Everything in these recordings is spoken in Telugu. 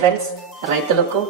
ఫ్రెండ్స్, రైతులకు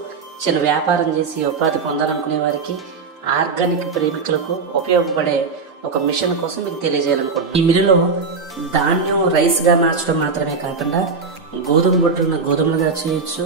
చిన్న వ్యాపారం చేసి ఉపాధి పొందాలనుకునే వారికి ఆర్గానిక్ ప్రేమికులకు ఉపయోగపడే ఒక మిషన్ కోసం మీకు తెలియజేయాలనుకుంటున్నాను. ఈ మిల్లులో ధాన్యం రైస్ గా మార్చడం మాత్రమే కాకుండా గోధుమ గుడ్లను గోధుమలుగా చేయొచ్చు,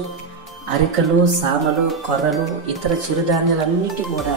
అరికలు, సామలు, కొర్రలు, ఇతర చిరుధాన్యాలన్నిటి కూడా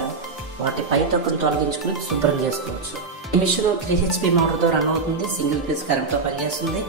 వాటి పై తొక్కను తొలగించుకుని శుభ్రం చేసుకోవచ్చు. ఈ మిషన్ 3 HP మోటార్తో రన్ అవుతుంది. సింగిల్ ఫేజ్ కరెంట్తో పనిచేస్తుంది.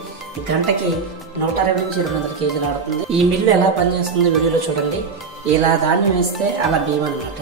గంటకి 120 నుంచి 200 కేజీలు ఆడుతుంది. ఈ మిల్లు ఎలా పనిచేస్తుందో వీడియోలో చూడండి. ఇలా ధాన్యం వేస్తే అలా బియ్యం అనమాట.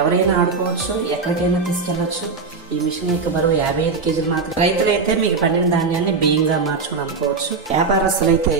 ఎవరైనా ఆడుకోవచ్చు, ఎక్కడికైనా తీసుకెళ్లొచ్చు. ఈ మిషన్ యొక్క బరువు 55 కేజీలు మాత్రం. రైతులైతే మీకు పండిన ధాన్యాన్ని బియ్యంగా మార్చుకుని అమ్ముకోవచ్చు. వ్యాపారస్తులైతే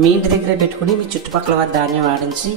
మీ ఇంటి దగ్గరే పెట్టుకుని మీ చుట్టుపక్కల వారి ధాన్యం ఆడించి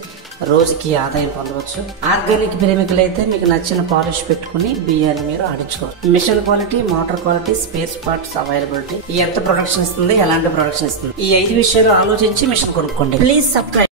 రోజుకి ఆదాయం పొందవచ్చు. ఆర్గానిక్ ప్రేమికులైతే మీకు నచ్చిన పాలిష్ పెట్టుకుని బియ్యాన్ని మీరు ఆడించుకోవచ్చు. Machine quality, motor quality, spare parts availability, ఎంత ప్రొడక్షన్ ఇస్తుంది, ఎలాంటి ప్రొడక్షన్ ఇస్తుంది, ఈ 5 విషయాలు ఆలోచించి మిషన్ కొనుక్కోండి. Please subscribe.